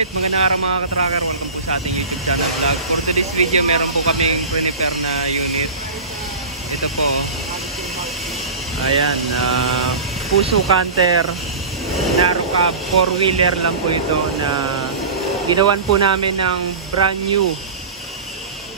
Alright, magandang araw mga ka-tracker. Welcome po sa ating YouTube channel vlog. For today's video, meron po kaming pre-repair na unit. Ito po. Ayan, Fuso Canter narrow cab 4-wheeler lang po ito na ginawan po namin ng brand new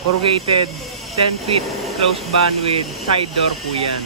corrugated 10 feet closed van with side door po yan.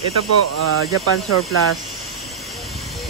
Ito po, Japan Surplus.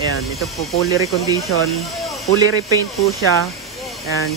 Ayan, ito po fully recondition. Fully repaint po siya. Ayan,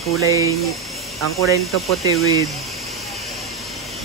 ang kulay nito puti with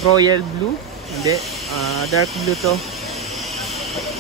royal blue. Hindi, dark blue to.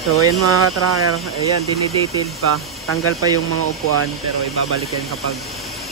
So, ayan mga ka-tracker. Ayan, dinidetailed pa. Tanggal pa yung mga upuan. Pero ibabalik yan kapag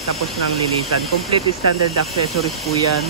tapos ng linisan. Complete standard accessories po yan.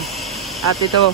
At ito,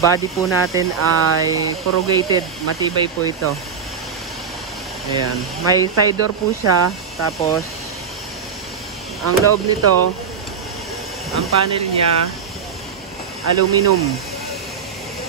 body po natin ay corrugated. Matibay po ito. Ayan. May side door po siya. Tapos, ang loob nito, ang panel niya, aluminum.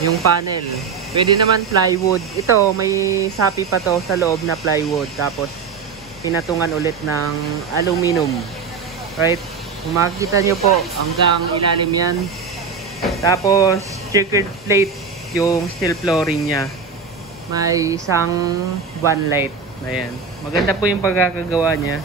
Yung panel. Pwede naman plywood. Ito, may sapi pa to sa loob na plywood. Tapos, pinatungan ulit ng aluminum. Right? Kung makikita nyo po, hanggang ilalim yan. Tapos, checkered plate yung steel flooring niya. May isang one light. Ayan. Maganda po yung pagkakagawa niya.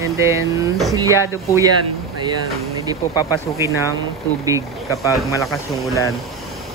And then, silyado po yan. Ayan. Hindi po papasukin ng tubig kapag malakas yung ulan.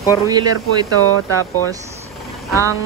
4-wheeler po ito. Tapos, ang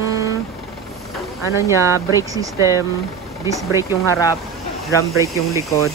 ano niya, brake system, disc brake yung harap, drum brake yung likod.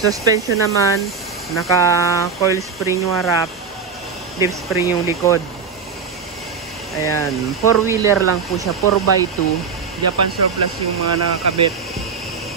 Suspension naman, naka coil spring yung harap, leaf spring yung likod. Ayan, 4-wheeler lang po siya, 4x2. Japan Surplus yung mga nakakabit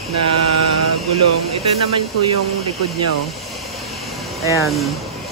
na gulong. Ito naman po yung likod niya, oh. Ayan,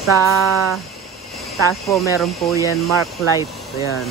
sa taas po meron po yan mark light. Ayan,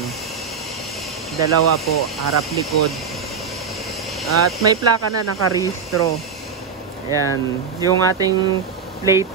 dalawa po, harap likod. At may plaka na nakarehistro. Ayan, yung ating plate,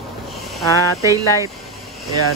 tail light. Ayan,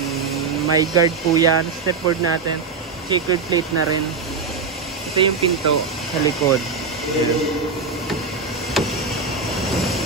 may guard po yan. Stepboard natin, checkered plate na rin. Ito yung pinto sa likod. Ayan.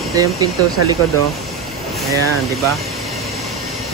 Ito yung pinto sa likod, oh. Ayan, di ba?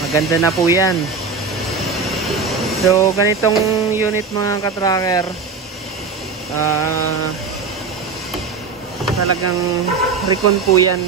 Maganda na po yan. So, ganitong unit mga ka-tracker. Talagang recon po yan.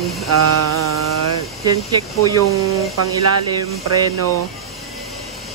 Check po yung pangilalim, preno,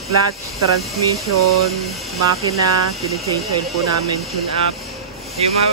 clutch, transmission, makina, sinichange oil po namin, tune up. Yung mga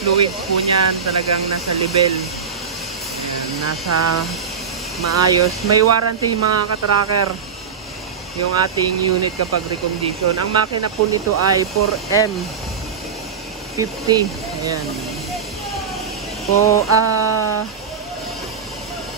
fluids po niyan talagang nasa level. Ayan, nasa maayos. May warranty mga ka-tracker yung ating unit kapag recondition. Ang makina po nito ay 4M50. Ayan. Po,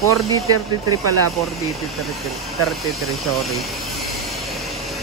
4D33 pala, 4D33, sorry.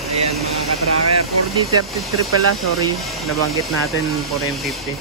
Ayan mga ka-tracker, 4D33 pala, sorry, nabanggit natin 4M50.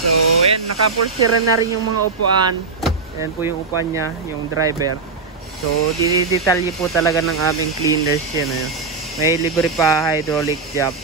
So, ayan, naka-upholstery na rin yung mga upuan. Ayan po yung upuan niya, yung driver. So, dinidetalye po talaga ng aming cleaners yan. Ayan. May libre pa hydraulic jack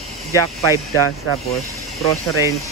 5 dash, tapos cross wrench.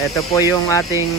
Ito po yung ating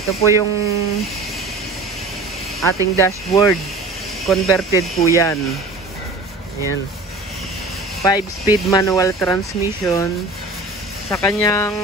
ito po yung ating dashboard. Converted po yan. Ayan. 5-speed manual transmission. Sa kanyang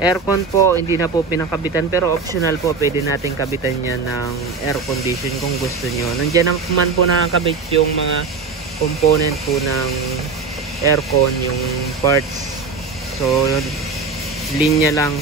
aircon po, hindi na po pinakabitan. Pero optional po, pwede natin kabitan yan ng air condition kung gusto nyo. Nandiyan naman po nakakabit yung mga component po ng aircon, yung parts. So, linya lang.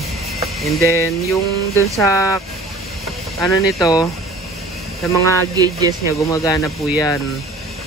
And then, yung dun sa ano nito, sa mga gauges niya, gumagana po yan.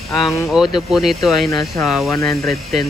Ang odo po nito ay nasa 110,316.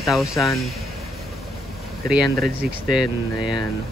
Ayan.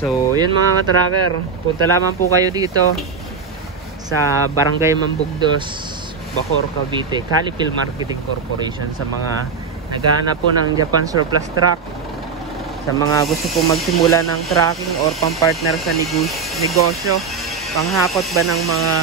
So, yan mga ka-tracker. Punta lamang po kayo dito sa Barangay Mambugdos, Bacoor, Cavite, Calipil Marketing Corporation. Sa mga naghahanap po ng Japan Surplus truck, sa mga gusto po magsimula ng trucking or pang-partner sa negosyo, panghakot ba ng mga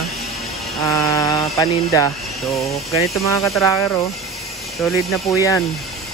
paninda. So, ganito mga ka-tracker, oh. Solid na po yan.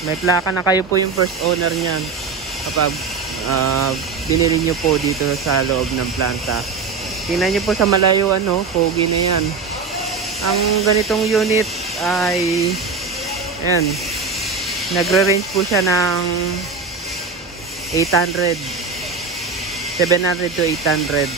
May plaka na, kayo po yung first owner niyan kapag binili nyo po dito sa loob ng planta. Tingnan nyo po sa malayuan, no? Pogi na yan. Ang ganitong unit ay ayan, nagre-range po siya ng 800, 700 to 800,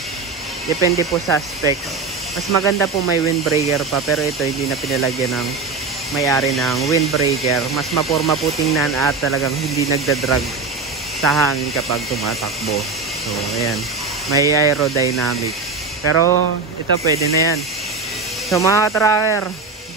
depende po sa specs. Mas maganda po may windbreaker pa, pero ito hindi na pinalagyan ng may-ari ng windbreaker. Mas maporma po tingnan at talagang hindi nagdadrag sa hangin kapag tumatakbo. So ayan, may aerodynamics, pero ito pwede na yan. So mga ka-tracker,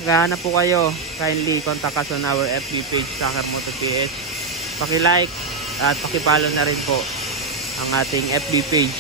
naghahanap po kayo, kindly contact us on our FB page, Tracker Moto PH. Paki-like at paki-follow na rin po ang ating FB page.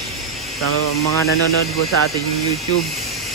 Sa mga nanonood po sa ating YouTube,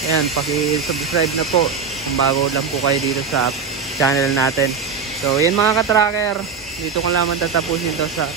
ayan, paki-subscribe na po kung bago lang po kayo dito sa channel natin. So yan mga ka-tracker, dito ko lamang tatapusin to sa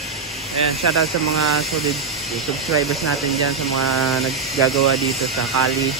ayan, shoutout sa mga solid subscribers natin dyan, sa mga naggagawa dito sa Kali.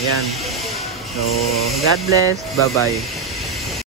Ayan. So, God bless. Bye-bye.